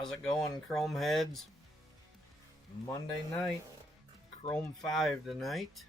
How's it going, Chrome heads? Monday night, Chrome 5 tonight.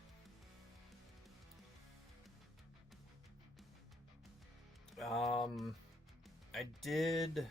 I did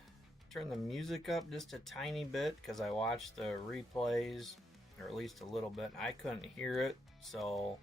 turn the music up just a tiny bit because I watched the replays, or at least a little bit. I couldn't hear it, so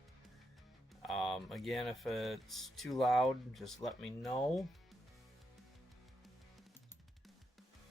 again, if it's too loud, just let me know.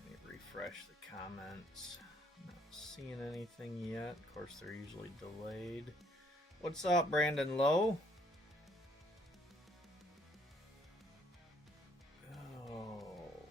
Let me refresh the comments. Not seeing anything yet. Of course, they're usually delayed. What's up, Brandon Lowe? Oh,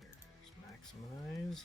there's maximize.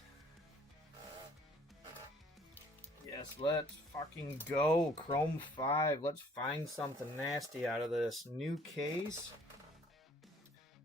Yes, let's fucking go. Chrome 5. Let's find something nasty out of this new case.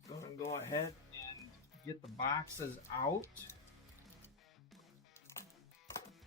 Gonna go ahead and get the boxes out.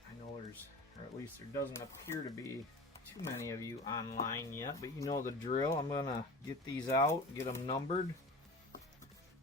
I know there's, or at least there doesn't appear to be too many of you online yet, but you know the drill. I'm gonna get these out, get them numbered.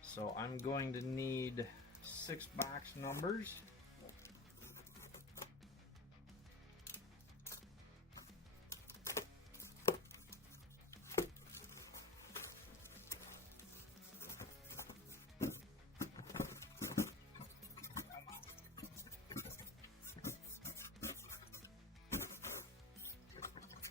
So I'm going to need 6 box numbers.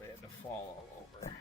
They had to fall all over.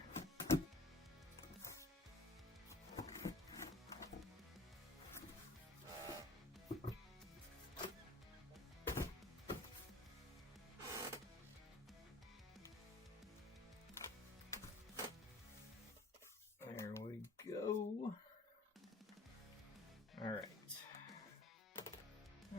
There we go. All right.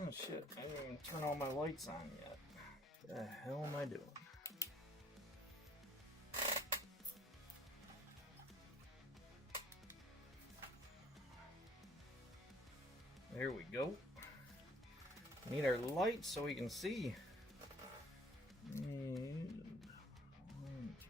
Oh shit, I didn't even turn all my lights on yet. What the hell am I doing? There we go. Need our lights so we can see. And 1, 2.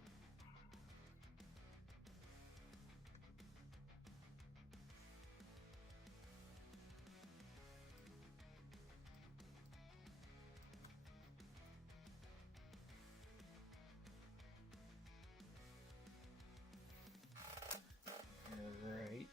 All right.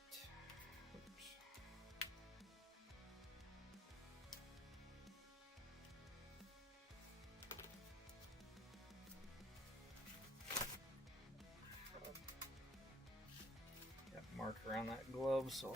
Oops. Marker on that glove, so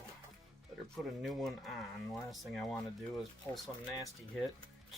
better put a new one on. Last thing I want to do is pull some nasty hit.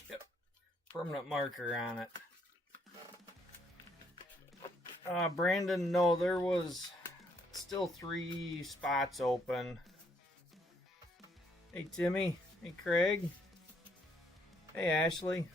Get permanent marker on it. Brandon, no, there was still 3 spots open. Hey Timmy, hey Craig, hey Ashley.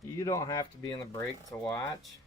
You don't have to be in the break to watch.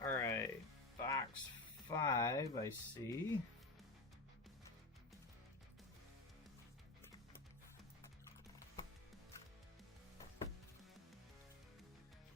All right, box 5, I see.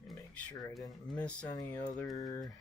Let me make sure I didn't miss any other.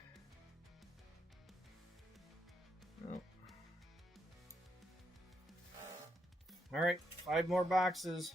Nope. All right, 5 more boxes.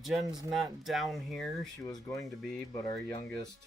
Jen's not down here. She was going to be, but our youngest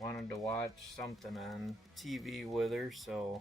wanted to watch something on TV with her, so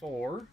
4.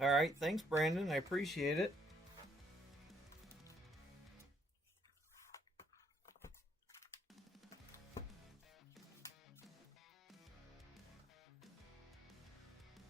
All right, thanks, Brandon. I appreciate it.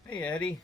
Hey, Eddie.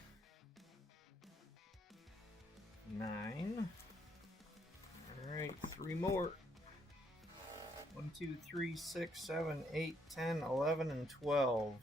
9. All right, 3 more. 1, 2, 3, 6, 7, 8, 10, 11, and 12.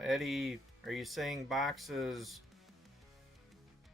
Eddie, are you saying boxes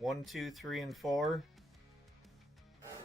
1, 2, 3, and 4?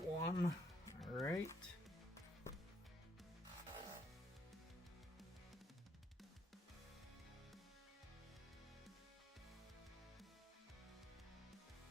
1. All right.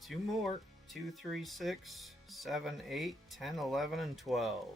2 more. 2, 3, 6, 7, 8, 10, 11, and 12.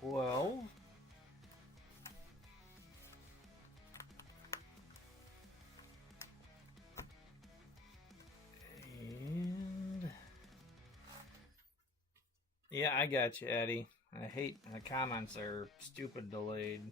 12. And yeah, I got you, Eddie. I hate the comments are stupid delayed.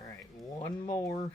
Alright, one more.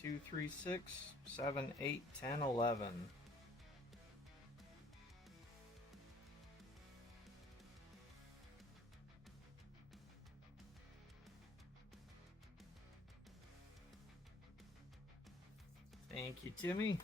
2, 3, 6, 7, 8, 10, 11. Thank you, Timmy.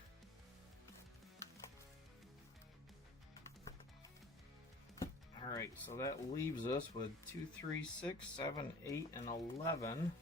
Alright, so that leaves us with 2, 3, 6, 7, 8, and 11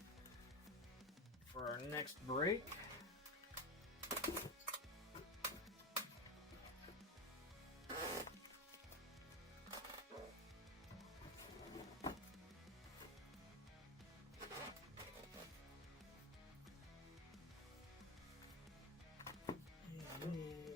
for our next break.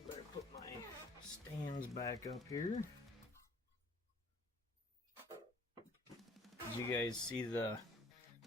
Better put my stands back up here. Did you guys see the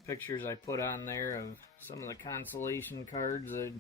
pictures I put on there of some of the consolation cards I've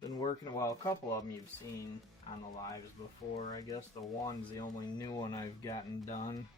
been working? Well, a couple of them you've seen on the lives before. I guess the one's the only new one I've gotten done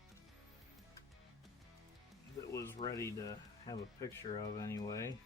that was ready to have a picture of anyway.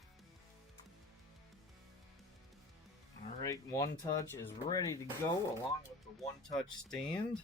Alright, One Touch is ready to go along with the One Touch stand.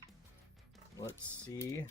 Let's see if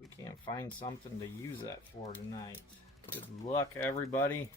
we can't find something to use that for tonight. Good luck, everybody.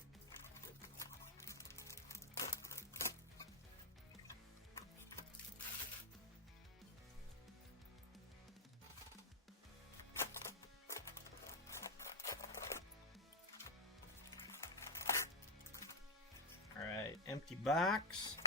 Alright, empty box.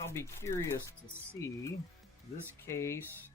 I'll be curious to see. This case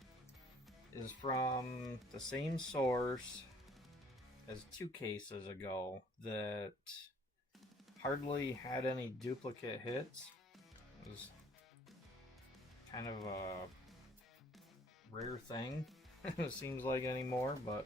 is from the same source as 2 cases ago that hardly had any duplicate hits. It was kind of a rare thing, it seems like anymore, but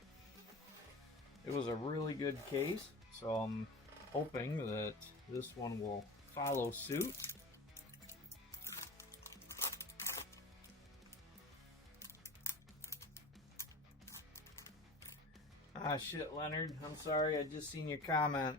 it was a really good case, so I'm hoping that this one will follow suit. Ah, shit, Leonard. I'm sorry, I just seen your comment.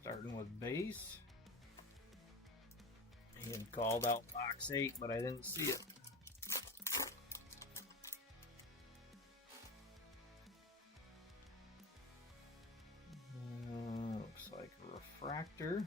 Starting with base. He had called out box 8, but I didn't see it. Looks like a refractor.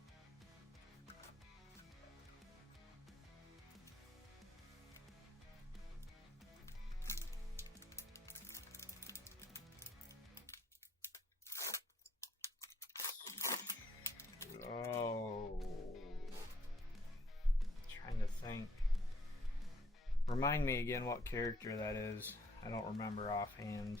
Remind me again what character that is. I don't remember offhand.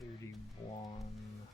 231.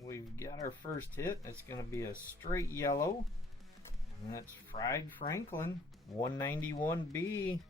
We've got our first hit. It's going to be a straight yellow. And that's Fried Franklin, 191B.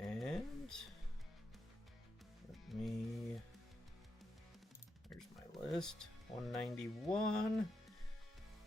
And there's my list. 191.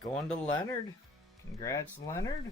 Going to Leonard. Congrats, Leonard.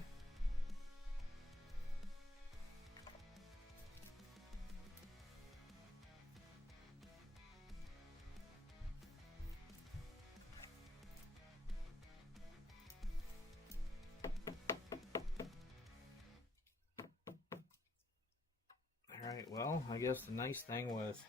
Alright, well, I guess the nice thing with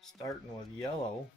starting with yellow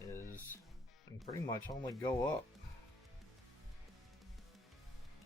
is can pretty much only go up.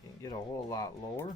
Can't get a whole lot lower.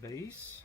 Base.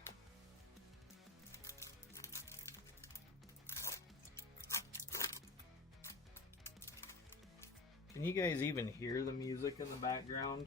Can you guys even hear the music in the background?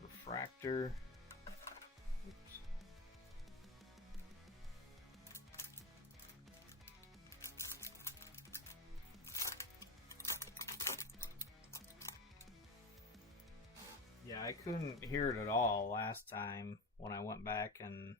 Refractor. Oops. Yeah, I couldn't hear it at all last time when I went back and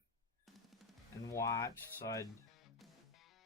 watched, so I'd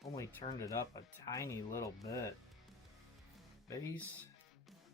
only turned it up a tiny little bit. Bass.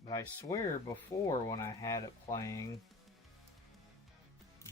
But I swear before when I had it playing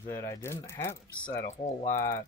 that I didn't have it set a whole lot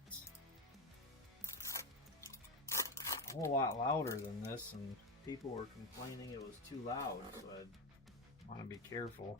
louder than this, and people were complaining it was too loud, so I'd want to be careful.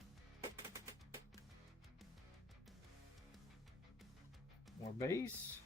More bass.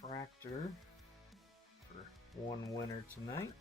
Refractor for one winner tonight.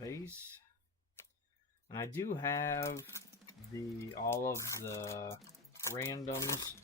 Base. And I do have all of the randoms.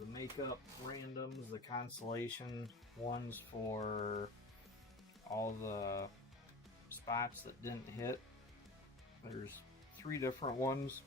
The makeup randoms, the consolation ones for all the spots that didn't hit. There's 3 different ones.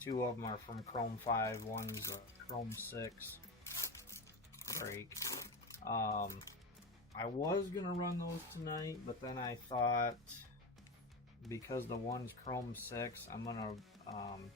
2 of them are from Chrome 5, one's a Chrome 6 break. I was going to run those tonight, but then I thought because the one's Chrome 6, I'm going to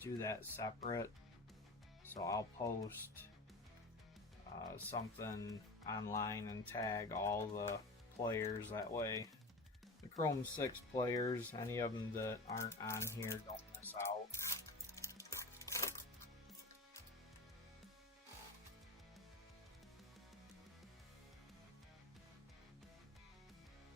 do that separate. So I'll post something online and tag all the players. That way the Chrome 6 players, any of them that aren't on here, don't miss out.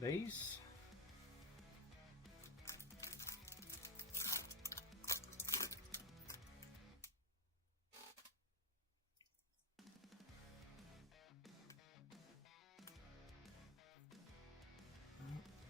Base.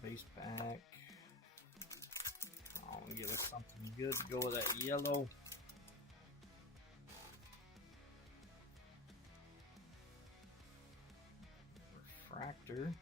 Base pack. I'll give us something good to go with that yellow. Refractor.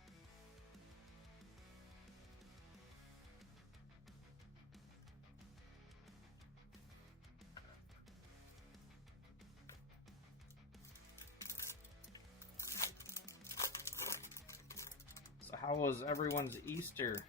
How was everyone's Easter?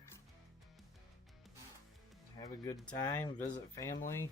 Have a good time, visit family.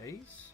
Base.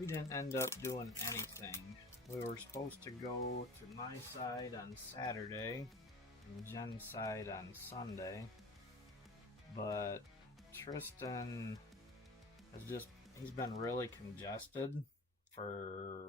We didn't end up doing anything. We were supposed to go to my side on Saturday and Jen's side on Sunday, but Tristan has just he's been really congested for,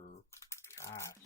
gosh,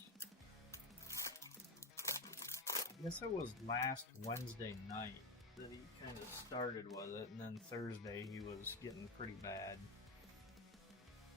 I guess it was last Wednesday night that he kind of started with it, and then Thursday he was getting pretty bad.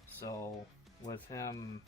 So with him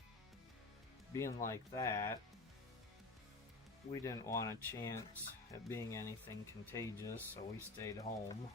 being like that, we didn't want a chance at being anything contagious, so we stayed home.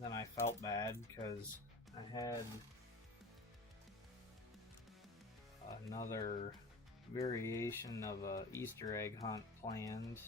Then I felt bad because I had another variation of a Easter egg hunt planned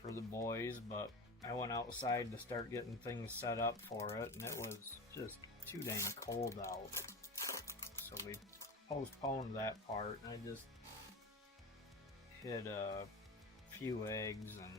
for the boys, but I went outside to start getting things set up for it, and it was just too dang cold out. So we postponed that part, and I just hid a few eggs and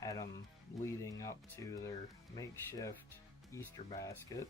had them leading up to their makeshift Easter basket.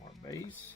More base.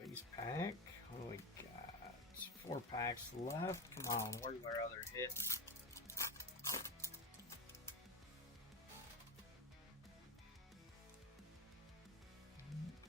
Base pack. What do we got? 4 packs left. Come on, where's our other hit?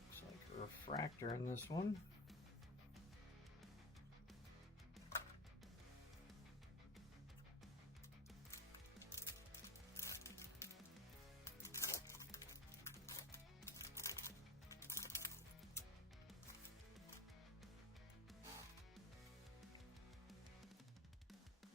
Looks like a refractor in this one.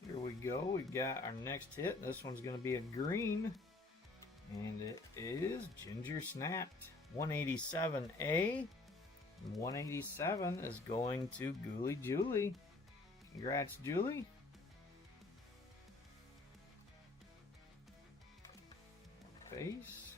Here we go. We got our next hit. This one's going to be a green, and it is Ginger Snapped 187A. 187 is going to Ghoulie Julie. Congrats, Julie. Base.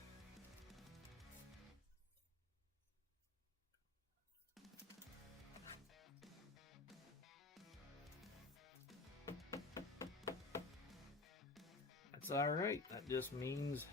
That's alright. That just means,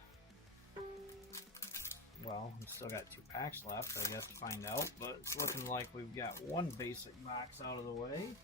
well, I've still got 2 packs left, I guess, to find out, but it's looking like we've got 1 basic box out of the way.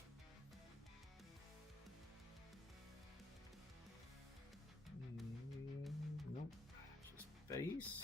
Nope, just base.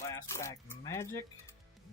Last pack magic,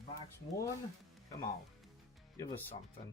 box 1. Come on, give us something.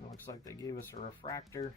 It looks like they gave us a refractor.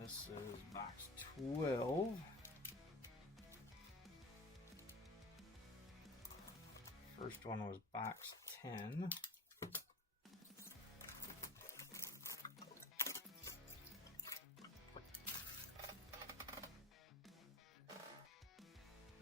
This is box 12. First one was box 10.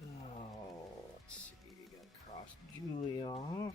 Oh, let's see. Gotta cross Julie off.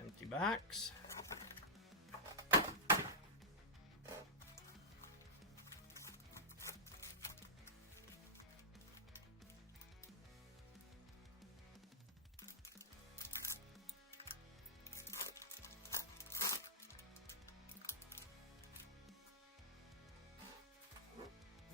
Empty box.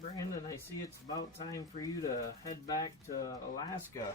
Brandon, I see it's about time for you to head back to Alaska.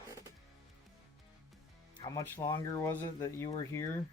How much longer was it that you were here?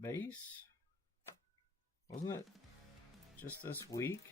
Base? Wasn't it just this week?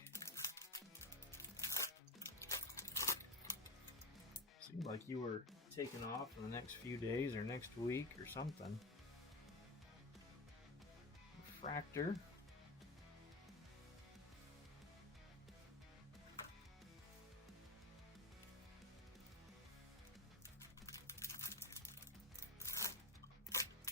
Seemed like you were taking off in the next few days or next week or something. Refractor.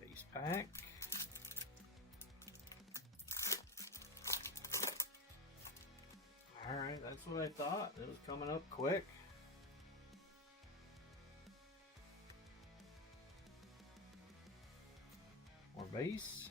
Base pack. Alright, that's what I thought. It was coming up quick. More base.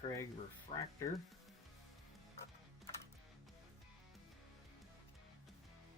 Craig refractor.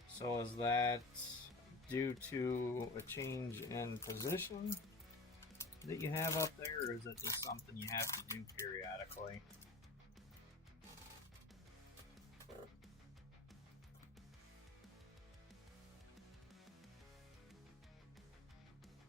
So is that due to a change in position that you have up there, or is it just something you have to do periodically?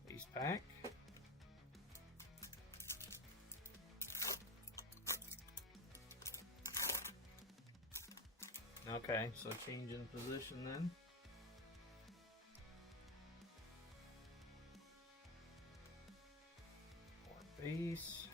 Base pack. Okay, so change in position then. More base.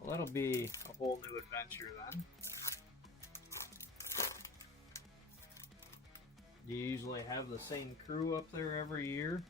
Well, that'll be a whole new adventure then. Do you usually have the same crew up there every year?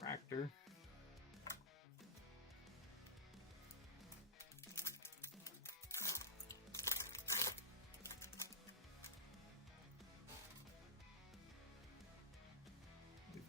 Refractor.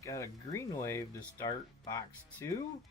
Got a green wave to start box 2.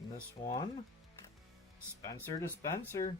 And this one, Spencer to Spencer,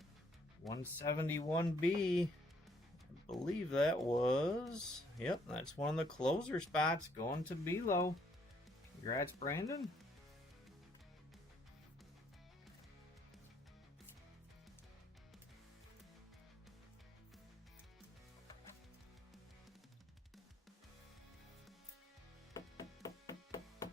171B. I believe that was, yep, that's one of the closer spots going to Belo. Congrats, Brandon.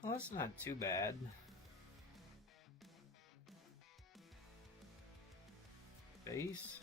Well, that's not too bad. Base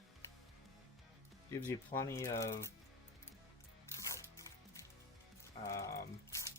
gives you plenty of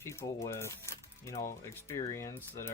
people with, you know, experience that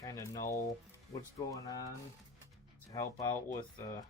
kind of know what's going on to help out with a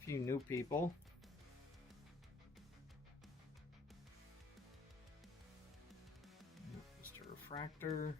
few new people. Mr. Refractor.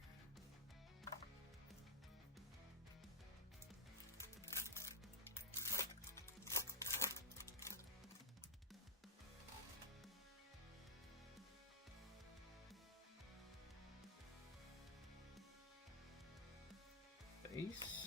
Base.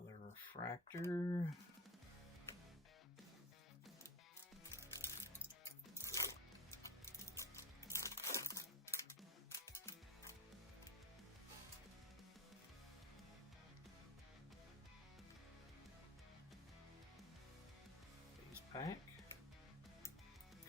Another refractor. Pack.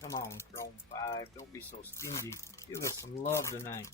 Come on, Chrome 5. Don't be so stingy. Give us some love tonight.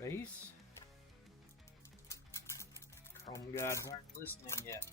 Base. Chrome gods aren't listening yet.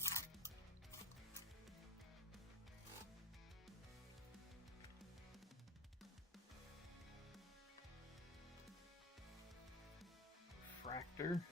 Refractor.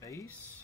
Base.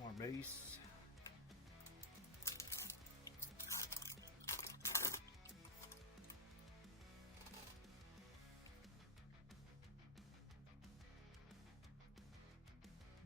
More base.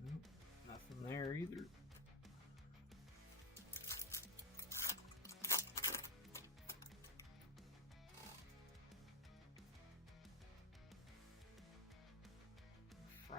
Nope, nothing there either.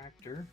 refractor.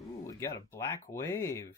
Ooh, we got a black wave.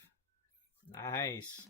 Nice.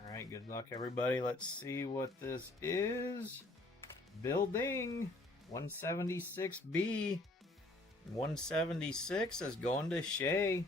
All right, good luck, everybody. Let's see what this is. Building 176B. 176 is going to Shay.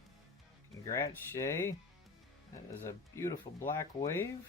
Congrats, Shay. That is a beautiful black wave.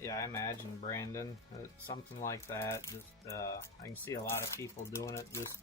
Yeah, I imagine, Brandon, something like that. Just I can see a lot of people doing it just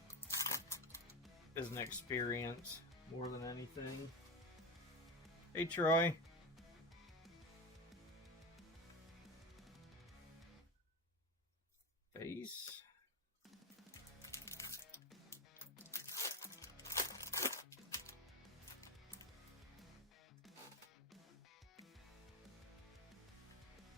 as an experience more than anything. Hey, Troy. Face.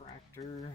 Refractor.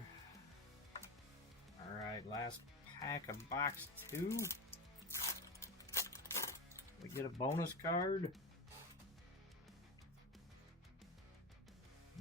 Alright, last pack of box 2. We get a bonus card.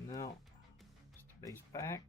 No, just a base pack.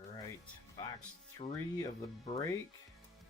Alright, box 3 of the break.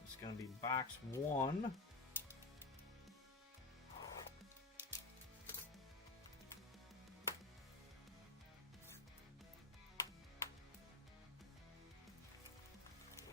It's going to be box 1.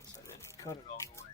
So I didn't cut it all the way.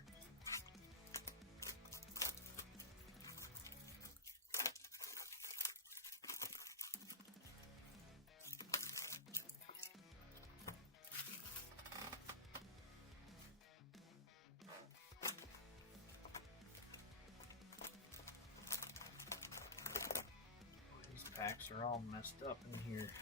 Packs are all messed up in here.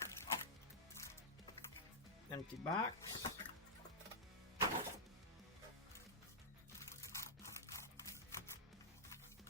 Empty box.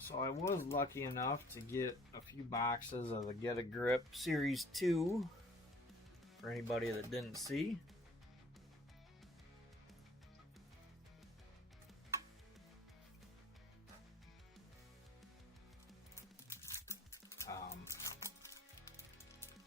So I was lucky enough to get a few boxes of the Get a Grip Series 2 for anybody that didn't see.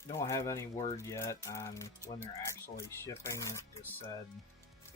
Don't have any word yet on when they're actually shipping. It just said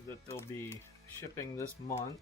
that they'll be shipping this month.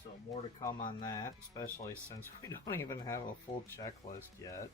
So more to come on that, especially since we don't even have a full checklist yet.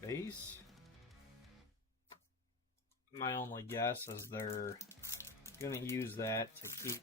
Base. My only guess is they're going to use that to keep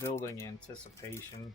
building anticipation.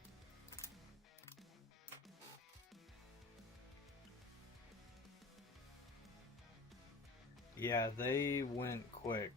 Yeah, they went quick.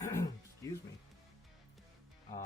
Excuse me.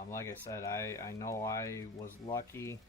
Like I said, I know I was lucky.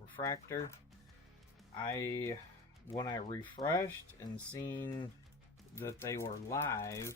Refractor. When I refreshed and seen that they were live,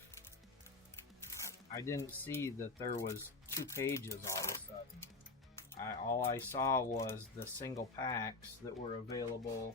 I didn't see that there was 2 pages all of a sudden. All I saw was the single packs that were available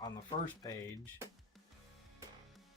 on the first page.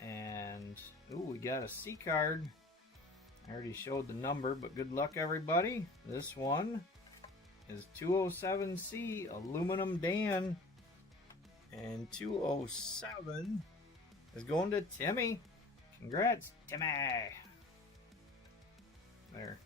And, ooh, we got a C card. I already showed the number, but good luck, everybody. This one is 207C, Aluminum Dan. And 207 is going to Timmy. Congrats, Timmy. There.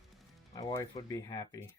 My wife would be happy.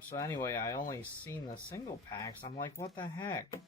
So anyway, I only seen the single packs. I'm like, what the heck?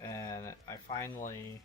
And I finally,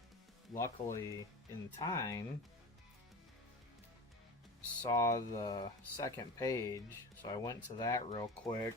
luckily in time, saw the second page. So I went to that real quick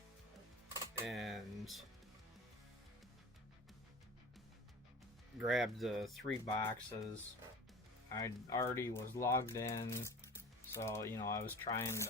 and grabbed the 3 boxes. I already was logged in, so you know I was trying to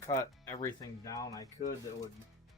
cut everything down I could that would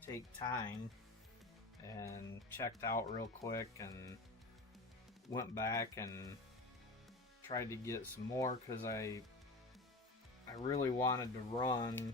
take time, and checked out real quick and went back and tried to get some more because I really wanted to run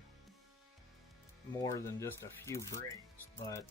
more than just a few breaks, but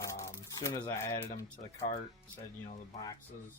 as soon as I added them to the cart, it said, you know, the boxes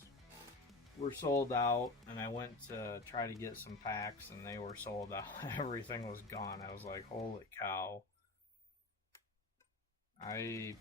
were sold out, and I went to try to get some packs and they were sold out. Everything was gone. I was like, holy cow. I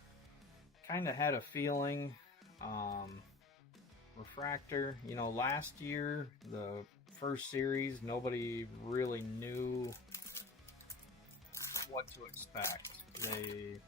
kind of had a feeling. Refractor, you know, last year, the first series, nobody really knew what to expect. They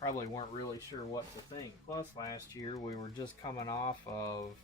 probably weren't really sure what to think. Plus, last year we were just coming off of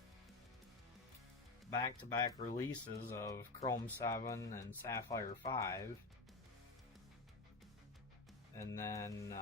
back-to-back releases of Chrome 7 and Sapphire 5, and then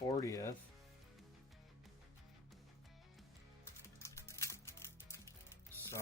40th. So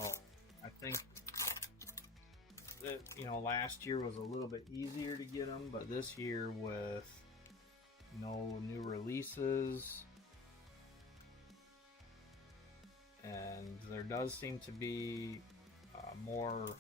I think that, you know, last year was a little bit easier to get them, but this year with no new releases, and there does seem to be more,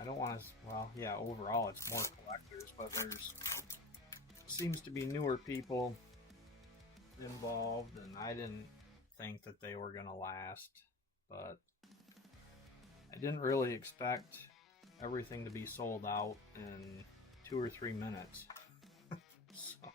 I don't want to, well, yeah, overall it's more collectors, but there's seems to be newer people involved, and I didn't think that they were going to last, but I didn't really expect everything to be sold out in 2 or 3 minutes. So.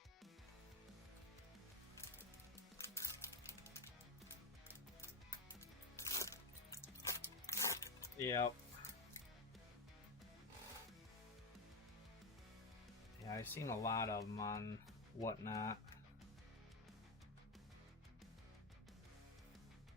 Yep. Yeah, I've seen a lot of them on Whatnot.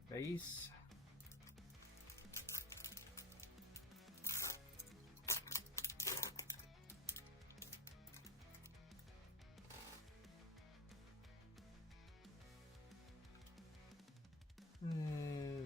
Base.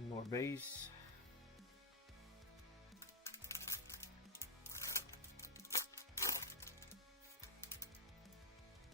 More base.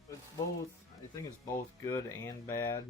It's both, I think it's both good and bad,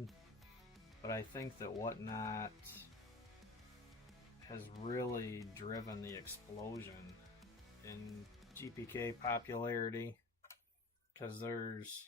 but I think that Whatnot has really driven the explosion in GPK popularity, because there's,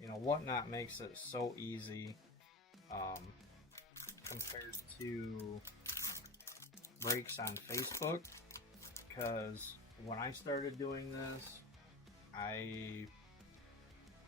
you know, Whatnot makes it so easy compared to breaks on Facebook, because when I started doing this, I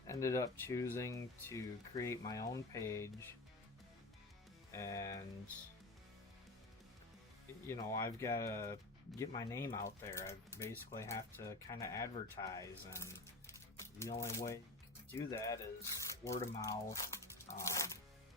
ended up choosing to create my own page, and you know, I've got to get my name out there. I basically have to kind of advertise, and the only way to do that is word of mouth,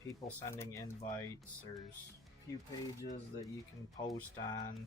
people sending invites. There's a few pages that you can post on,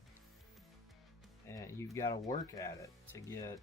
and you've got to work at it to get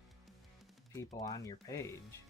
people on your page.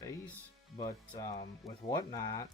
Base, but with Whatnot,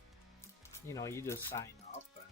you know, you just sign up and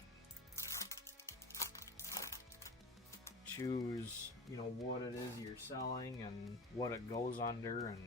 choose, you know, what it is you're selling and what it goes under, and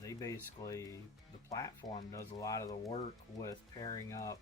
they basically, the platform does a lot of the work with pairing up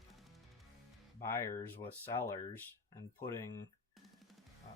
buyers with sellers and putting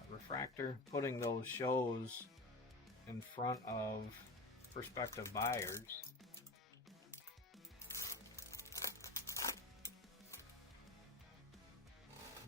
Refractor, putting those shows in front of prospective buyers.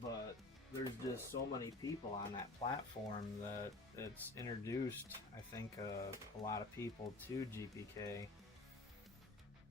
But there's just so many people on that platform that it's introduced, I think, a lot of people to GPK.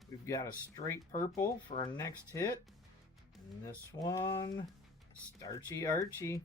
We've got a straight purple for our next hit, and this one, Starchy Archie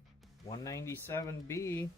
197B.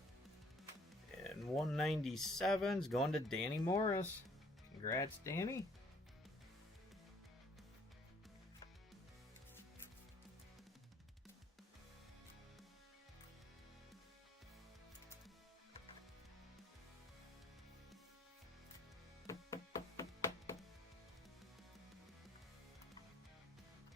And 197 is going to Danny Morris. Congrats, Danny.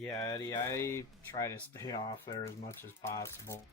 Yeah, Eddie, I try to stay off there as much as possible.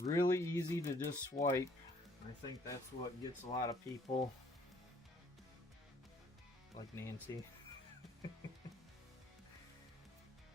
Really easy to just swipe. I think that's what gets a lot of people, like Nancy.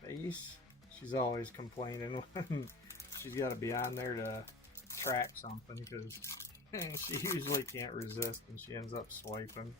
Base. She's always complaining when she's got to be on there to track something because she usually can't resist and she ends up swiping.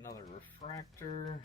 Another refractor.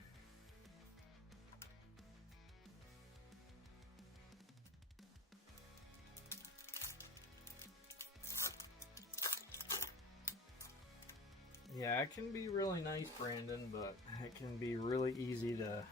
Yeah, it can be really nice, Brandon, but it can be really easy to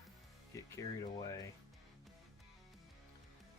get carried away.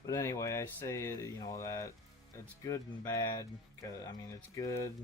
But anyway, I say, you know, that it's good and bad, because, I mean, it's good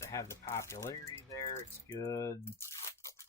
to have the popularity there. It's good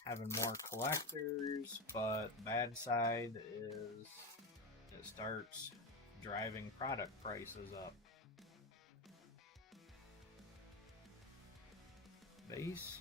having more collectors, but bad side is it starts driving product prices up. Base,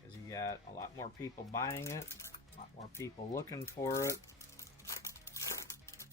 because you got a lot more people buying it, a lot more people looking for it,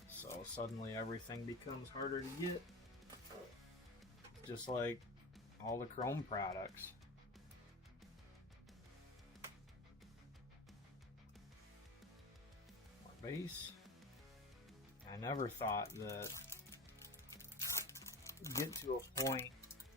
so suddenly everything becomes harder to get, just like all the Chrome products. More base. I never thought that get to a point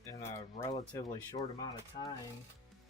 in a relatively short amount of time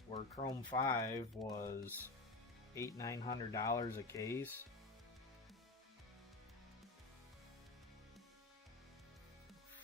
where Chrome 5 was $800-900 a case.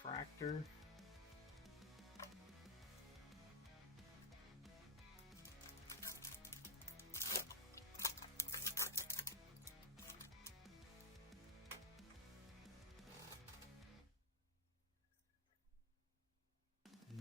Fractor.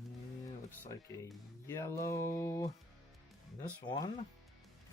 Yeah, looks like a yellow. And this one,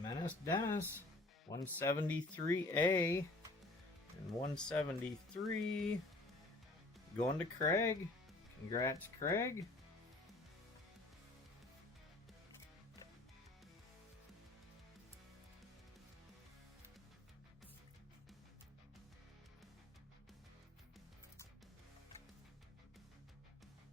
Menace Dennis, 173A and 173 going to Craig. Congrats, Craig.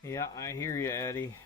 Yeah, I hear you, Eddie.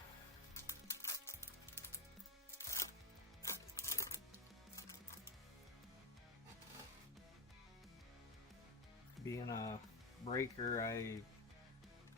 Being a breaker, I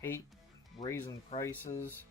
hate raising prices.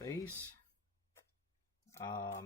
Base. You know,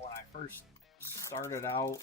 when I first started out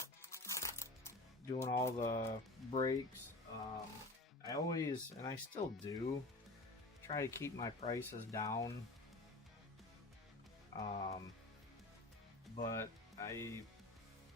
doing all the breaks, I always, and I still do, try to keep my prices down. But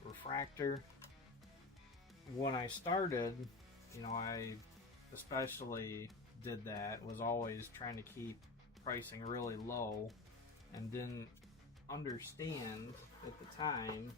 refractor, when I started, you know, I especially did that, was always trying to keep pricing really low and didn't understand at the time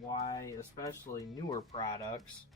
why, especially newer products,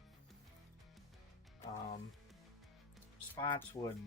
spots would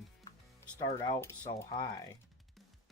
start out so high,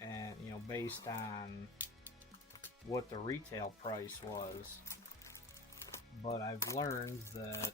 and you know, based on what the retail price was. But I've learned that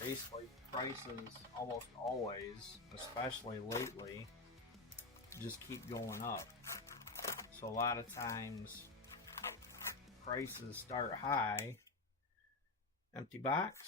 basically prices almost always, especially lately, just keep going up. So a lot of times prices start high. Empty box.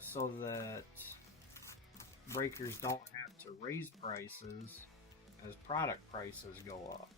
So that breakers don't have to raise prices as product prices go up.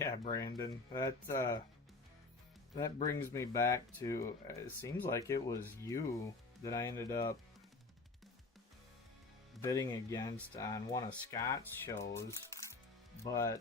Yeah, Brandon, that brings me back to, it seems like it was you that I ended up bidding against on one of Scott's shows, but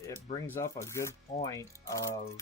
it brings up a good point of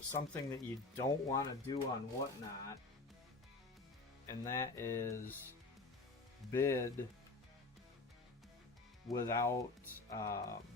something that you don't want to do on Whatnot, and that is bid without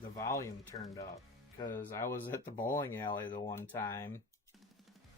the volume turned up. Because I was at the bowling alley the one time,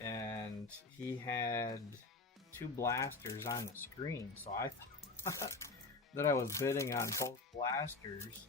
and he had two blasters on the screen, so I thought that I was bidding on both blasters.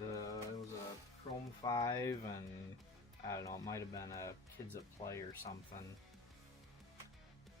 It was a Chrome 5, and I don't know, it might have been a Kids at Play or something.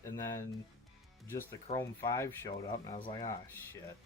And then just the Chrome 5 showed up, and I was like, ah, shit.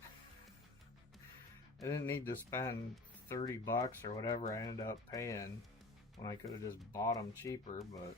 I didn't need to spend $30 or whatever I ended up paying when I could have just bought them cheaper. But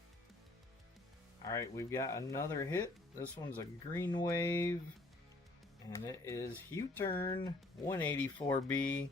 alright, we've got another hit. This one's a green wave, and it is U-Turn 184B,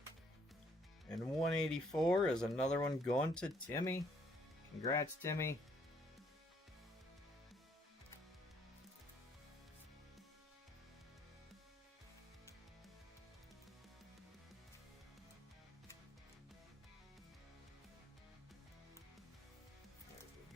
and 184 is another one going to Timmy. Congrats, Timmy.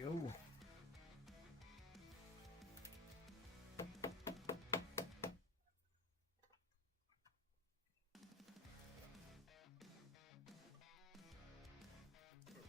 Go.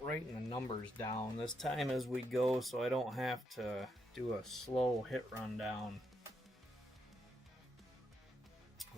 Writing the numbers down this time as we go so I don't have to do a slow hit rundown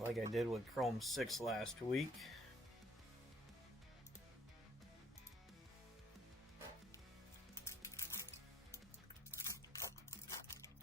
like I did with Chrome 6 last week.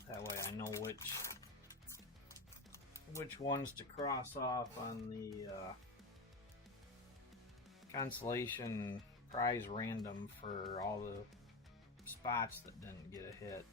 That way I know which ones to cross off on the consolation prize random for all the spots that didn't get a hit.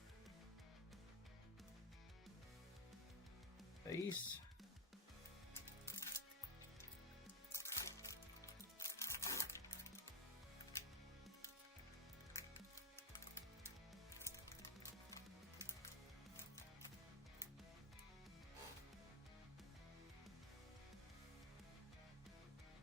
Base.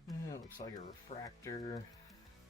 It looks like a refractor.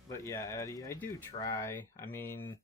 But yeah, Eddie, I do try. I mean,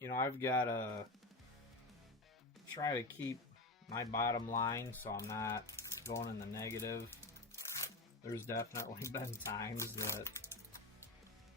you know, I've got to try to keep my bottom line so I'm not going in the negative. There's definitely been times that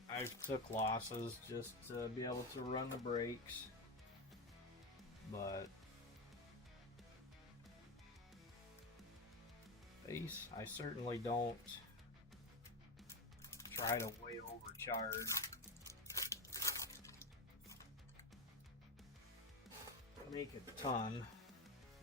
I've took losses just to be able to run the breaks. But base, I certainly don't try to way overcharge. Make a ton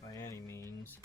by any means.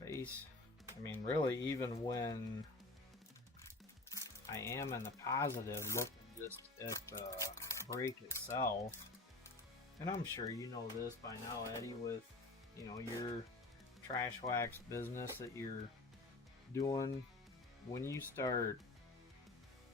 Base, I mean, really, even when I am in the positive, looking just at the break itself, and I'm sure you know this by now, Eddie, with, you know, your trash wax business that you're doing, when you start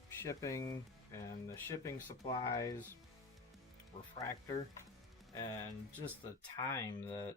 shipping and the shipping supplies, refractor, and just the time that,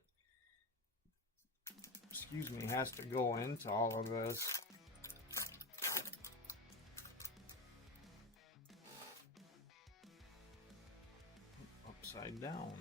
excuse me, has to go into all of this. Upside down.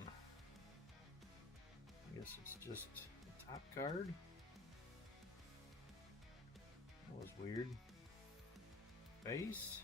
I guess it's just the top card. That was weird. Base.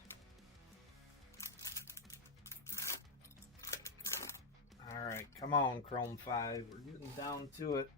Come on, Chrome 5. We're getting down to it.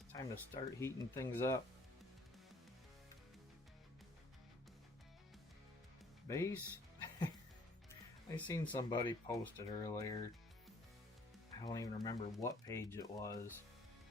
It's time to start heating things up. Base? I seen somebody post it earlier. I don't even remember what page it was,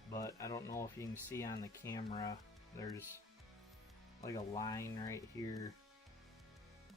but I don't know if you can see on the camera. There's like a line right here,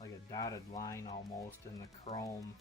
like a dotted line almost in the Chrome.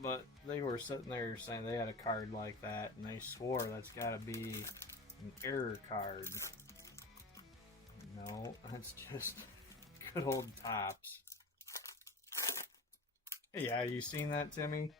But they were sitting there saying they had a card like that, and they swore that's got to be an error card. No, that's just good old Tops. Yeah, you seen that, Timmy?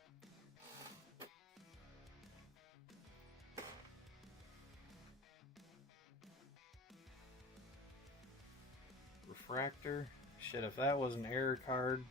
Refractor. Shit, if that was an error card,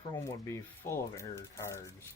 Chrome would be full of error cards.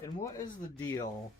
And what is the deal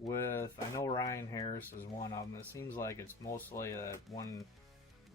with, I know Ryan Harris is one of them. It seems like it's mostly one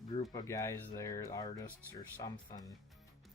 group of guys there, artists or something,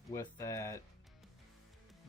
with that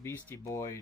Beastie Boy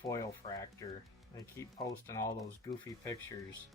foil fractor. They keep posting all those goofy pictures.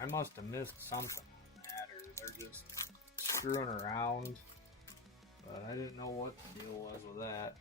I must have missed something on that, or they're just screwing around. But I didn't know what the deal was with that.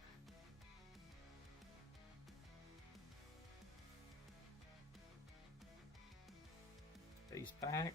Base pack.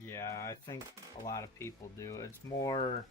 Yeah, I think a lot of people do. It's more,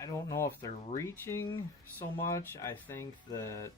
I don't know if they're reaching so much. I think that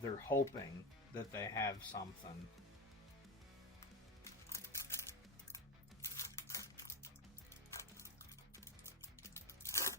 they're hoping that they have something.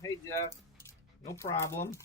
Hey, Jeff. No problem.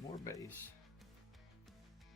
More base.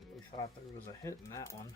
Really thought there was a hit in that one.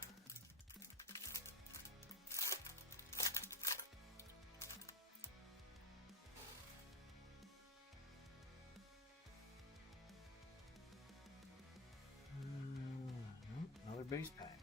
Another base pack.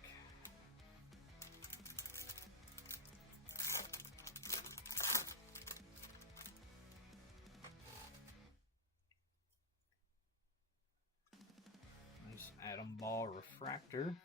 Atom ball refractor.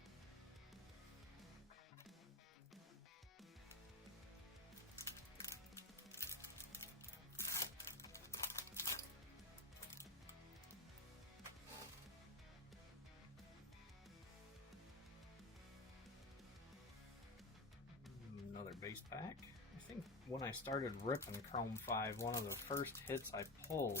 Another base pack. I think when I started ripping Chrome 5, one of the first hits I pulled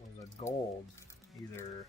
was a gold, either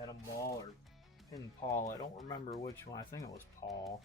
Adam Wall or Pin Paul. I don't remember which one. I think it was Paul.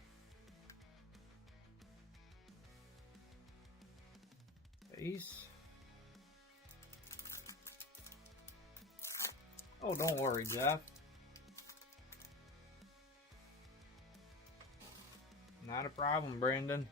Base. Oh, don't worry, Jeff. Not a problem, Brandon.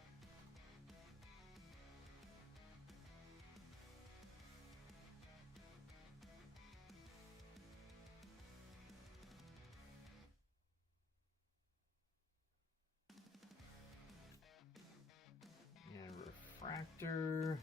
Refractor.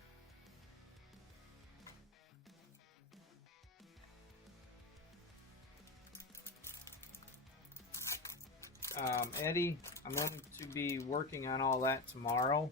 Eddie, I'm going to be working on all that tomorrow.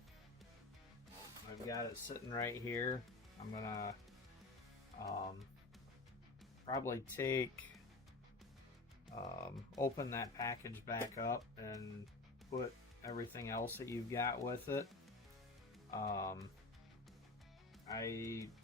I've got it sitting right here. I'm going to probably open that package back up and put everything else that you've got with it.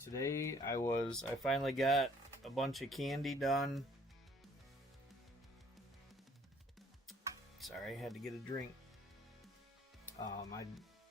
Today I finally got a bunch of candy done. Sorry, I had to get a drink. I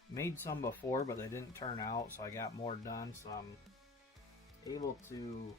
made some before, but they didn't turn out, so I got more done, so I'm able to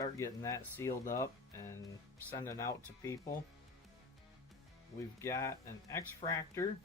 start getting that sealed up and sending out to people. We've got an X-Fractor,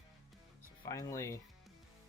so finally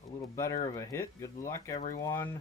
a little better of a hit. Good luck, everyone.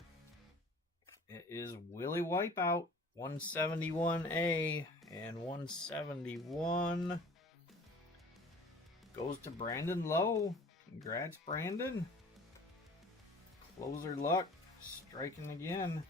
It is Willie Wipeout, 171A, and 171 goes to Brandon Lowe. Congrats, Brandon. Closer luck, striking again.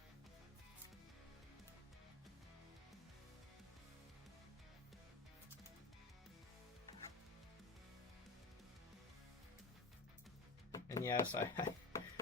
And yes,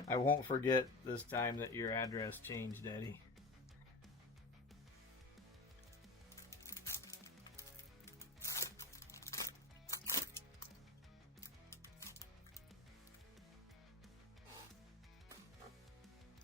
I won't forget this time that your address changed, Eddie.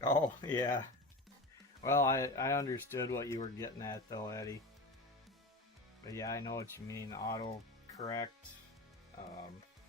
Oh, yeah. Well, I understood what you were getting at, though, Eddie. But yeah, I know what you mean. Auto correct,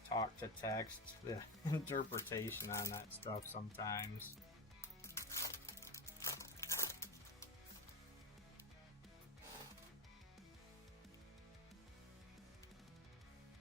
talk to text, the interpretation on that stuff sometimes.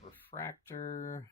Refractor.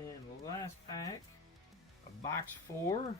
And the last pack of box 4.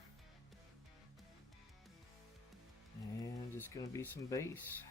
And just going to be some base.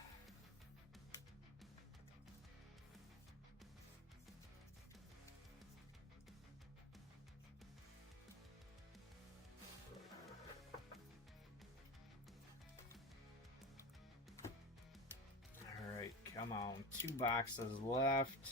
Alright, come on. 2 boxes left.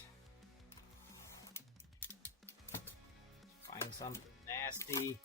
Find something nasty.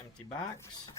Empty box.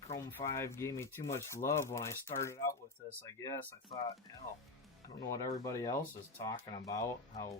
Chrome 5 gave me too much love when I started out with this, I guess. I thought, hell, I don't know what everybody else is talking about, how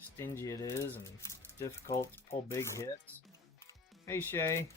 stingy it is and difficult to pull big hits. Hey, Shay.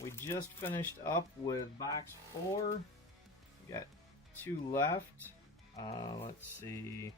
We just finished up with box 4. We got 2 left. Let's see.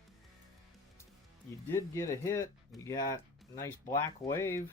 You did get a hit. You got a nice black wave.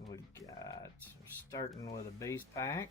What we got? We're starting with a base pack.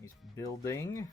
He's building.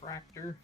Refractor.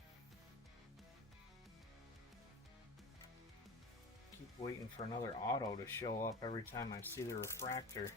Keep waiting for another auto to show up every time I see the refractor.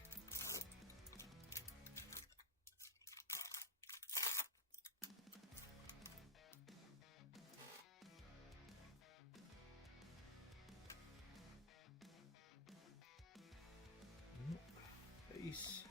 Base.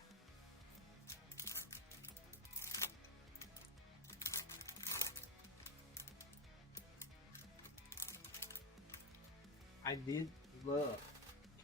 I did look.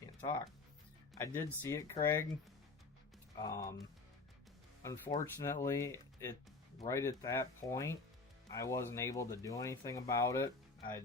Can't talk. I did see it, Craig. Unfortunately, it right at that point, I wasn't able to do anything about it. I'd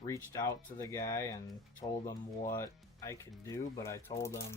reached out to the guy and told him what I could do, but I told him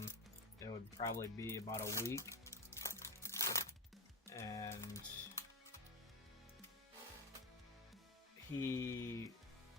it would probably be about a week. And he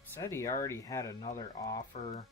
said he already had another offer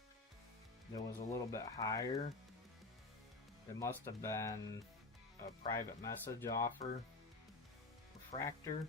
that was a little bit higher. It must have been a private message offer. Refractor.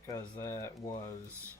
Because that was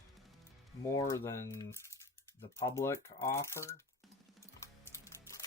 more than the public offer.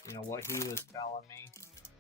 You know, what he was telling me.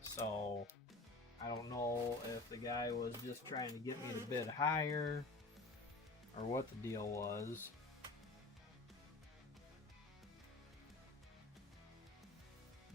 So, I don't know if the guy was just trying to get me to bid higher or what the deal was.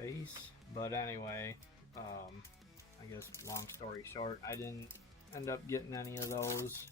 base. But anyway, I guess long story short, I didn't end up getting any of those.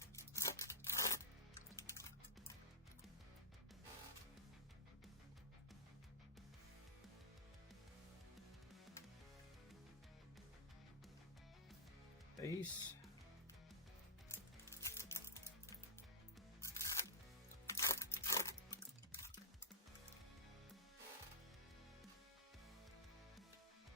Base.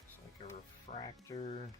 It's like a refractor.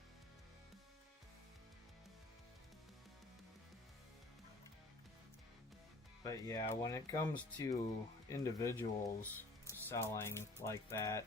But yeah, when it comes to individuals selling like that,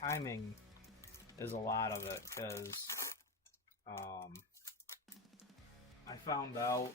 timing is a lot of it, because I found out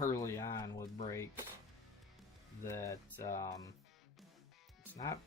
early on with breaks that it's not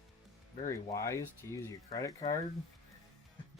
very wise to use your credit card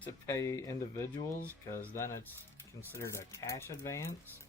to pay individuals, because then it's considered a cash advance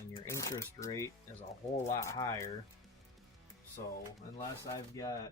and your interest rate is a whole lot higher. So unless I've got,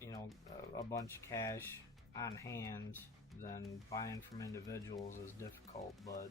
you know, a bunch of cash on hand, then buying from individuals is difficult, but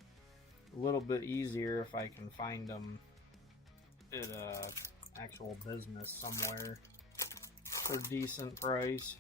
a little bit easier if I can find them at a actual business somewhere for a decent price.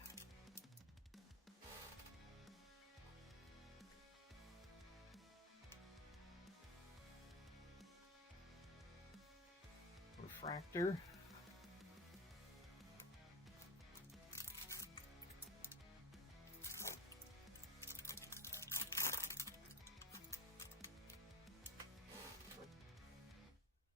Refractor.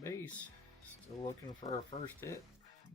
Base. Still looking for a first hit.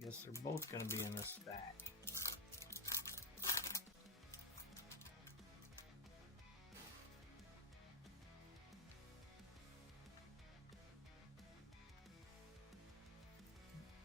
I guess they're both going to be in this stack.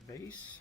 Base.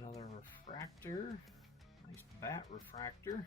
Another refractor. Nice bat refractor.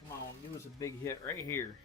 Come on, give us a big hit right here.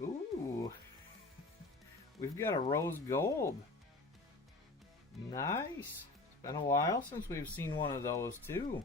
Ooh, we've got a rose gold. Nice. It's been a while since we've seen one of those too.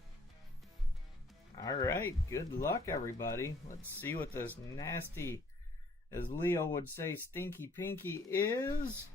All right, good luck everybody. Let's see what this nasty, as Leo would say, stinky pinky is.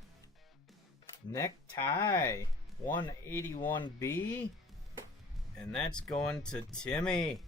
Necktie 181B, and that's going to Timmy.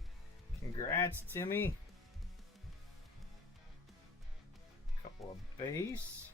Congrats, Timmy. Couple of base,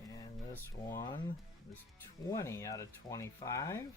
and this one is 20 out of 25.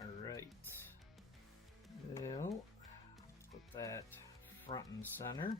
All right, well, put that front and center.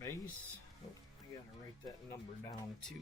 Base. Oh, I gotta write that number down too.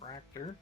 Refractor.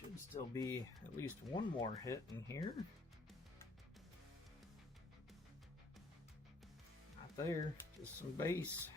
Should still be at least one more hit in here. Not there, just some base.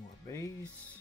More base.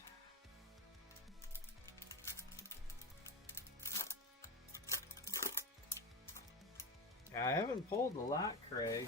I haven't pulled a lot, Craig.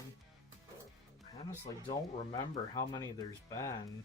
I honestly don't remember how many there's been,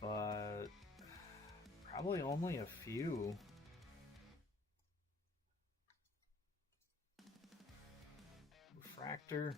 but probably only a few. Refractor,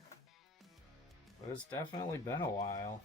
but it's definitely been a while.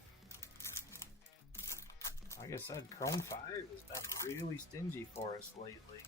Like I said, Chrome 5 has been really stingy for us lately.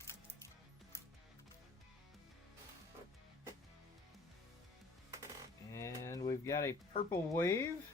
And we've got a purple wave,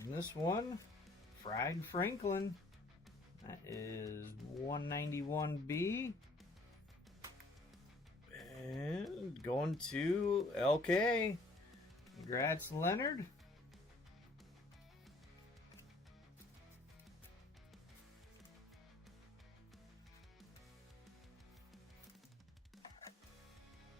and this one, Fried Franklin. That is 191B. And going to LK. Congrats, Leonard.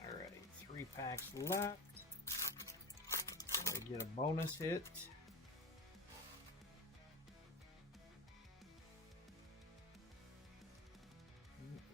Alright, 3 packs left. We get a bonus hit.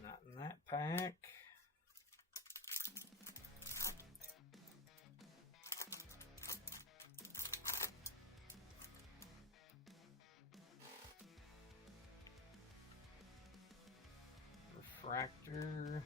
Not in that pack. Refractor.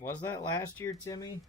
Was that last year, Timmy?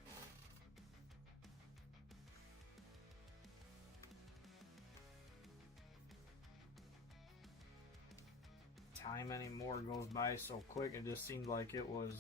Time anymore goes by so quick. It just seemed like it was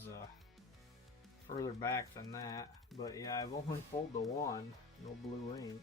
further back than that. But yeah, I've only pulled the one. No blue ink.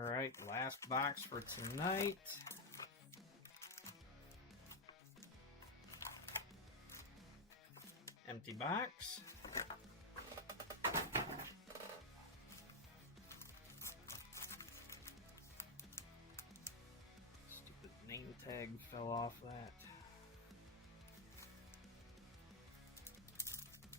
Alright, last box for tonight. Empty box. Stupid name tag fell off that.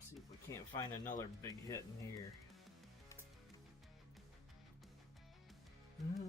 See if we can't find another big hit in here.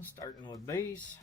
Starting with base.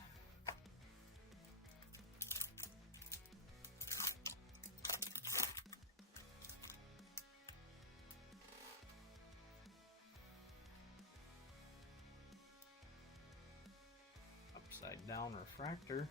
Upside down refractor.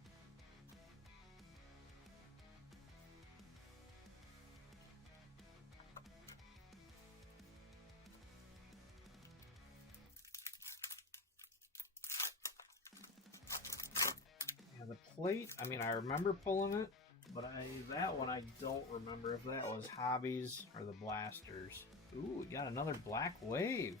The plate, I mean, I remember pulling it, but that one I don't remember if that was Hobbies or the Blasters. Ooh, we got another black wave.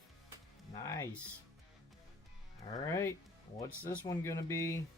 Nice. Alright, what's this one gonna be?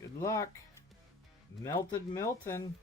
Good luck. Melted Milton.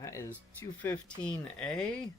That is 215A.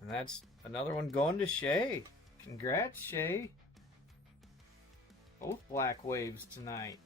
And that's another one going to Shay. Congrats, Shay. Both black waves tonight.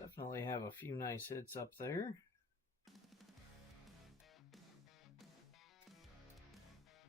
Definitely have a few nice hits up there.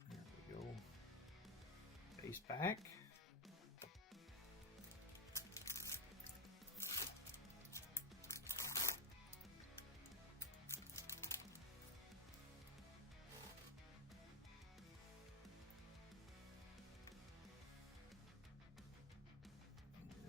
There we go. Paste back.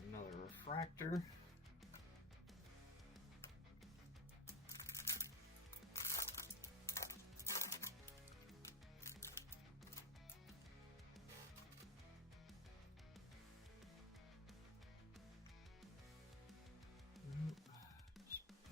Another refractor.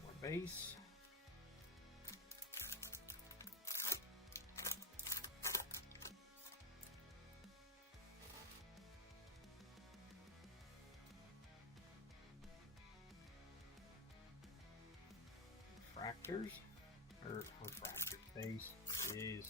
More base. Refractors, or refractor base. Jeez.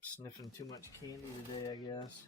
Sniffing too much candy today, I guess.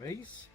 Base.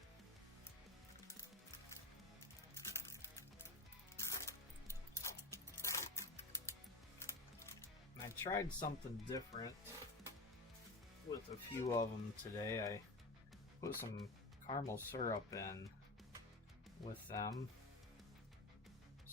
I tried something different with a few of them today. I put some caramel syrup in with them,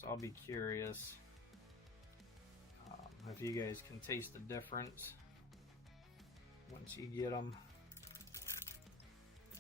so I'll be curious if you guys can taste the difference once you get them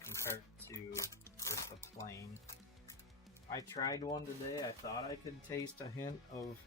compared to just the plain. I tried one today. I thought I could taste a hint of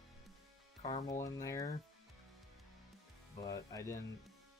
caramel in there, but I didn't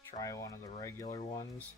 try one of the regular ones.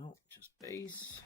No, just base.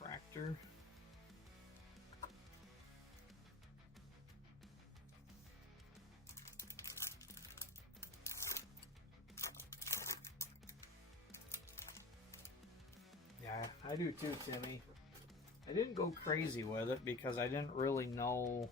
Refractor. Yeah, I do too, Timmy. I didn't go crazy with it because I didn't really know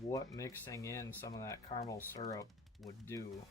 what mixing in some of that caramel syrup would do.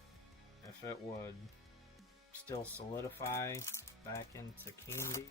If it would still solidify back into candy.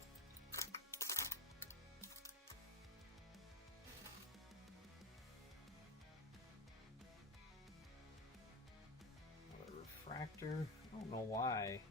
Another refractor. I don't know why.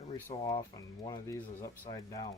Every so often, one of these is upside down.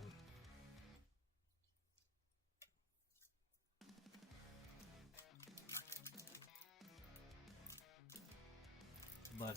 But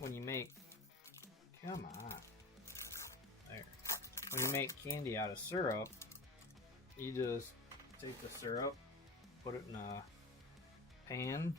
when you make, come on, there. When you make candy out of syrup, you just take the syrup, put it in a pan,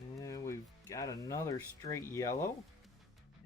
and we've got another straight yellow.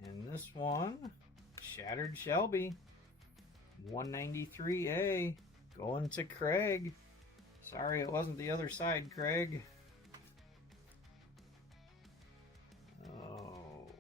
And this one, Shattered Shelby, 193A, going to Craig. Sorry it wasn't the other side, Craig. Oh,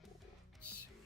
let's see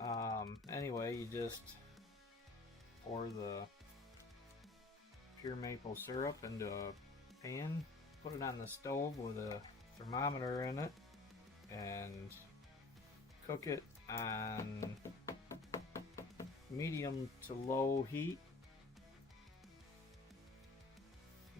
here. Anyway, you just pour the pure maple syrup into a pan, put it on the stove with a thermometer in it, and cook it on medium to low heat.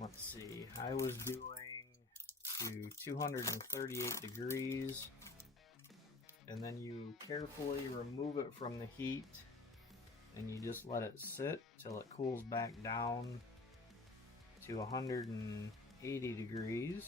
Let's see, I was doing to 238 degrees, and then you carefully remove it from the heat and you just let it sit till it cools back down to 180 degrees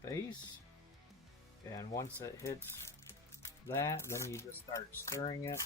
base. And once it hits that, then you just start stirring it,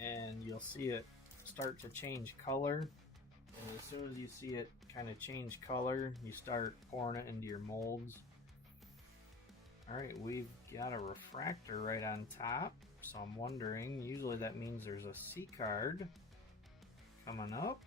and you'll see it start to change color. And as soon as you see it kind of change color, you start pouring it into your molds. Alright, we've got a refractor right on top, so I'm wondering, usually that means there's a C card coming up.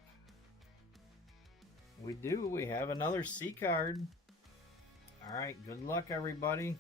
We do, we have another C card. Alright, good luck everybody.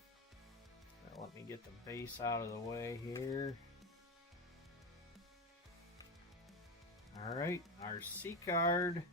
Let me get the base out of the way here. Alright, our C card,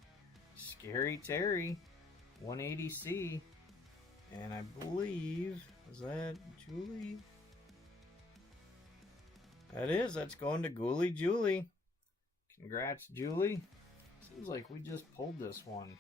Scary Terry, 180C. And I believe, is that Julie? That is, that's going to Ghoulie Julie. Congrats, Julie. Seems like we just pulled this one.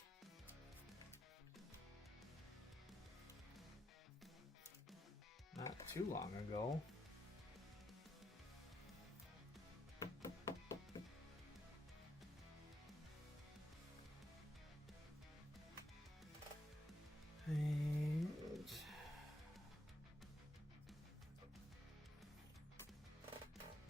Not too long ago.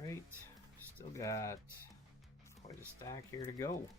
Alright, still got quite a stack here to go.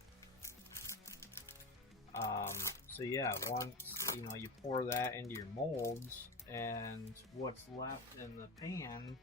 So yeah, once you pour that into your molds, and what's left in the pan,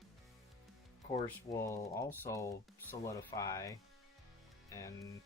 of course, will also solidify. And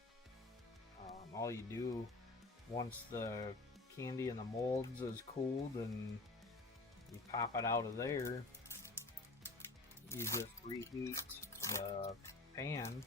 all you do once the candy in the molds is cooled and you pop it out of there, you just reheat the pan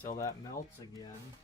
till that melts again.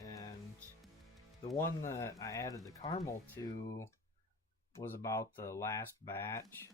And the one that I added the caramel to was about the last batch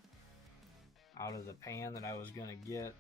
out of the pan that I was gonna get,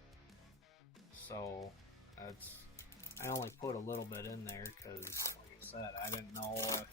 so I only put a little bit in there because, like I said, I didn't know if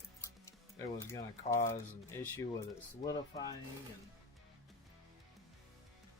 it was gonna cause an issue with it solidifying, and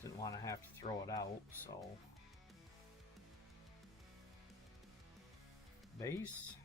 didn't want to have to throw it out. So base.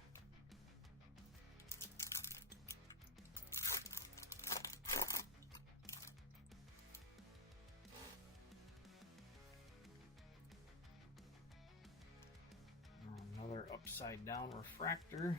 Another upside down refractor.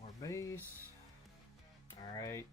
More base. Alright.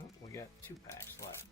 Oh, we got 2 packs left.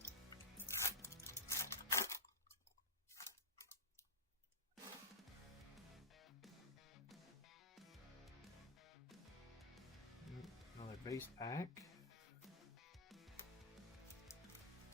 Another base pack.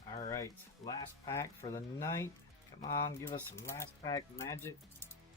Alright, last pack for the night. Come on, give us some last pack magic.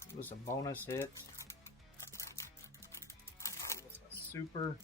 Give us a bonus hit. Give us a super.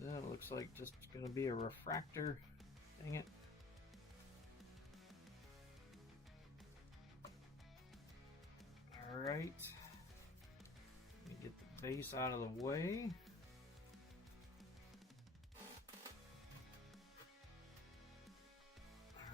And it looks like just going to be a refractor. Dang it. Alright. Let me get the base out of the way.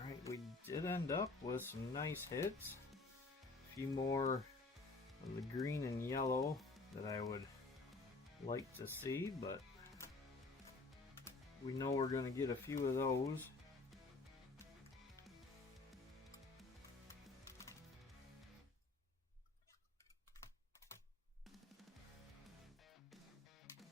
Alright, we did end up with some nice hits. A few more of the green and yellow that I would like to see, but we know we're going to get a few of those.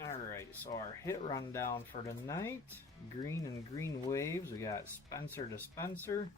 Alright, so our hit rundown for tonight. Green and green waves. We got Spencer to Spencer.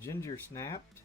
Ginger Snapped.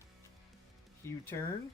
U-Turn.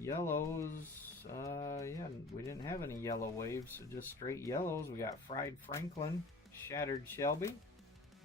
Yellows. Yeah, we didn't have any yellow waves, so just straight yellows. We got Fried Franklin. Shattered Shelby.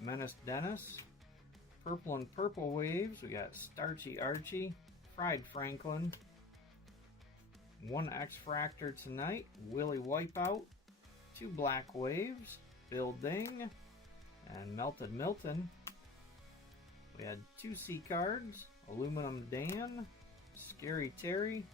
Menace Dennis. Purple and purple waves. We got Starchy Archie. Fried Franklin. 1 X-Fractor tonight, Willie Wipeout, 2 black waves, Bill Ding, and Melted Milton. We had 2 C cards, Aluminum Dan, Scary Terry,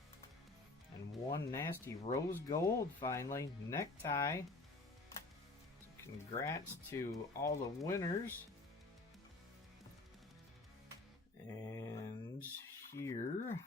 and 1 nasty rose gold finally, Necktie. congrats to all the winners. And here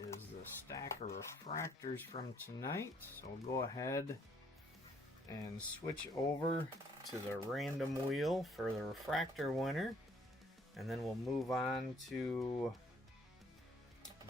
is the stack of refractors from tonight. So we'll go ahead and switch over to the random wheel for the refractor winner. And then we'll move on to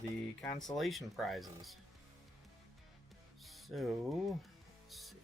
the consolation prizes. So, let's see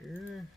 here.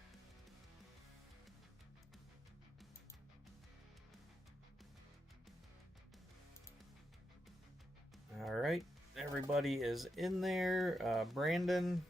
All right, everybody is in there. Brandon,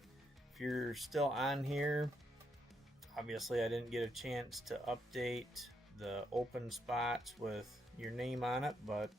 if you're still on here, obviously I didn't get a chance to update the open spots with your name on it, but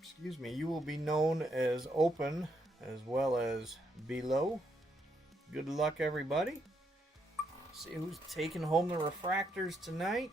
excuse me, you will be known as open as well as below. Good luck, everybody. See who's taking home the refractors tonight.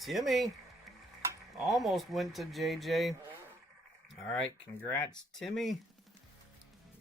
Timmy almost went to JJ. All right, congrats, Timmy.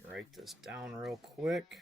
Write this down real quick.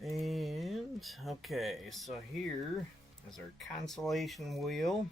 And okay, so here is our consolation wheel.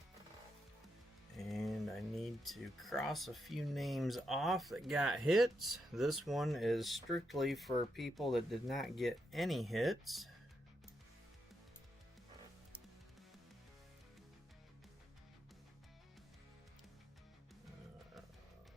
And I need to cross a few names off that got hits. This one is strictly for people that did not get any hits.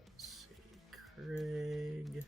Let's see, Craig.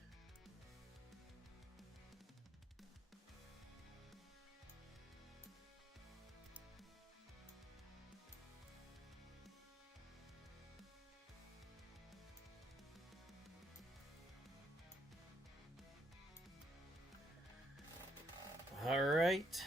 All right.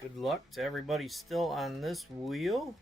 Good luck to everybody still on this wheel.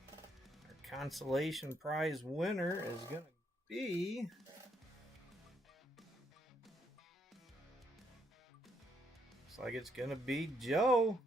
Our consolation prize winner is going to be looks like it's going to be Joe.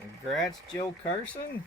Congrats, Joe Carson.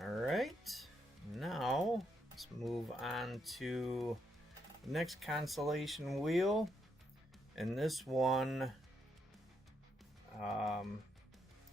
All right. Now, let's move on to next consolation wheel, and this one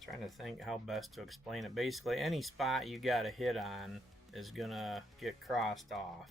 trying to think how best to explain it. Basically, any spot you got a hit on is gonna get crossed off,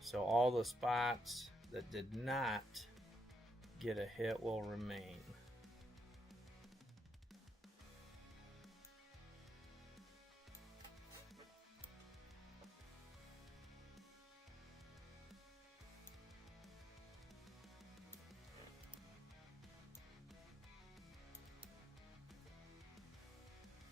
so all the spots that did not get a hit will remain.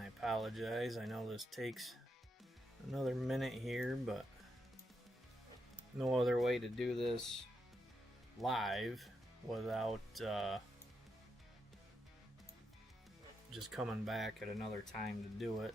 I apologize. I know this takes another minute here, but no other way to do this live without just coming back at another time to do it.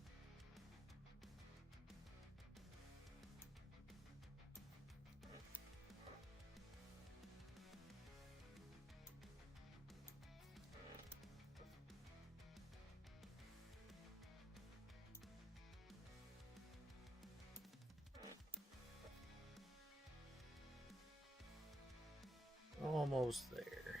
Almost there.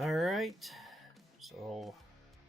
All right, so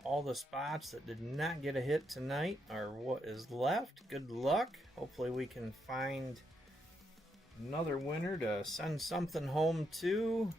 all the spots that did not get a hit tonight are what is left. Good luck. Hopefully we can find another winner to send something home to.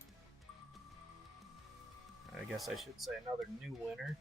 I guess I should say another new winner.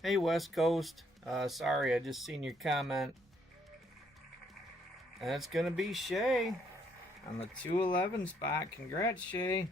Hey, West Coast. Sorry, I just seen your comment. And it's going to be Shay on the 211 spot. Congrats, Shay.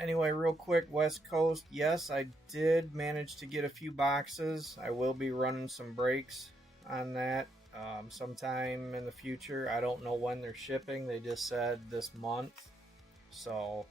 Anyway, real quick, West Coast. Yes, I did manage to get a few boxes. I will be running some breaks on that sometime in the future. I don't know when they're shipping. They just said this month. So,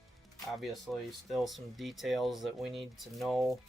obviously, still some details that we need to know,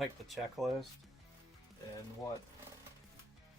like the checklist and what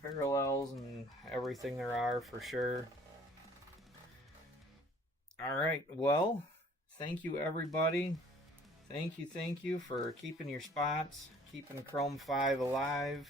parallels and everything there are for sure. All right, well, thank you, everybody. Thank you for keeping your spots, keeping Chrome 5 alive.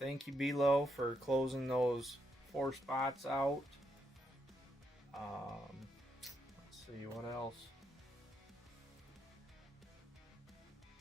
Thank you, Belo, for closing those 4 spots out. Let's see, what else?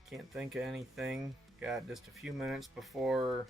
Can't think of anything. Got just a few minutes before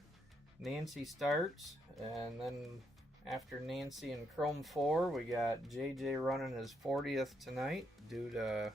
Nancy starts, and then after Nancy and Chrome 4, we got JJ running his 40th tonight due to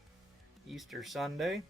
Easter Sunday.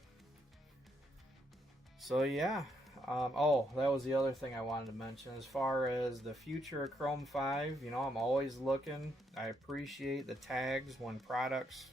So yeah. Oh, that was the other thing I wanted to mention. As far as the future of Chrome 5, you know, I'm always looking. I appreciate the tags when products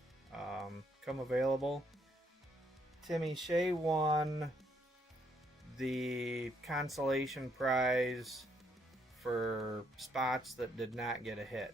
come available. Timmy Shea won the consolation prize for spots that did not get a hit.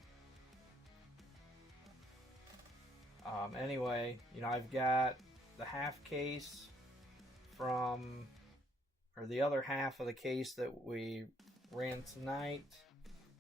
Anyway, you know, I've got the half case from, or the other half of the case that we ran tonight.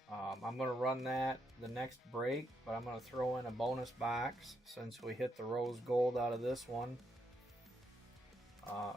I'm going to run that the next break, but I'm going to throw in a bonus box since we hit the rose gold out of this one.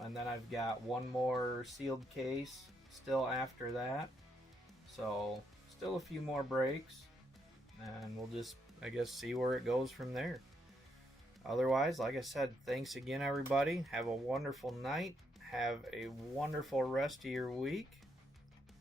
And then I've got one more sealed case still after that. So still a few more breaks, and we'll just, I guess, see where it goes from there. Otherwise, like I said, thanks again, everybody. Have a wonderful night. Have a wonderful rest of your week,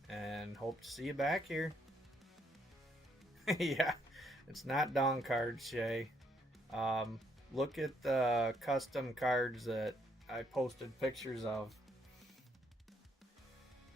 and hope to see you back here. Yeah, it's not Dong cards, Shay. Look at the custom cards that I posted pictures of.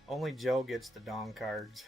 Only Joe gets the Dong cards.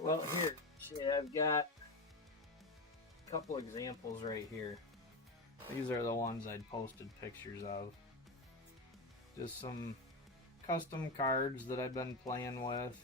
Well, here, Shay, I've got a couple examples right here. These are the ones I'd posted pictures of. Just some custom cards that I've been playing with.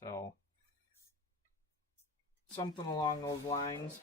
So, something along those lines.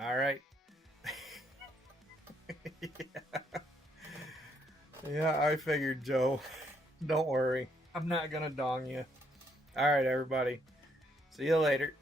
All right. Yeah, I figured, Joe. Don't worry. I'm not going to dong you. All right, everybody. See you later.